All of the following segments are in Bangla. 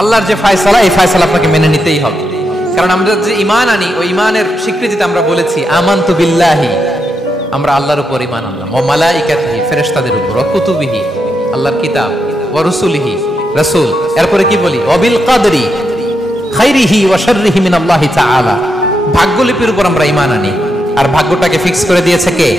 আল্লাহর যে ফয়সালা, এই ফয়সালা আপনাকে মেনে নিতেই হবে। কারণ আমরা যে ঈমান আনি, ওই ঈমানের স্বীকৃতিতে আমরা বলেছি আমানতু বিল্লাহি, আমরা আল্লাহর উপর ঈমান আনলাম, ওয়া মালাইকাতিহি, ফেরেশতাদের উপর, ওয়া কুতুবিহি, আল্লাহর কিতাব, ওয়া রুসুলিহি, রাসূল। এরপরে কি বলি? ওয়া বিল কদরি খাইরিহি ওয়া শাররিহি মিনাল্লাহি তাআলা, ভাগ্যলিপির উপর আমরা ঈমান আনি। আর ভাগ্যটাকে ফিক্স করে দিয়েছে কে?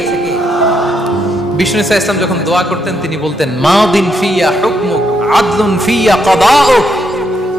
বিষ্ণু ইসা ইসলাম যখন দোয়া করতেন তিনি বলতেন মাদিন ফিয়া হুকমুক আদলুন ফিয়া কাদাউক,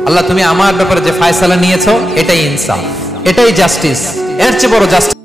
আল্লাহ তুমি আমার ব্যাপারে যে ফয়সালা নিয়েছো এটাই ইনসাফ, এটাই জাস্টিস, এর চেয়ে বড় জাস্টিস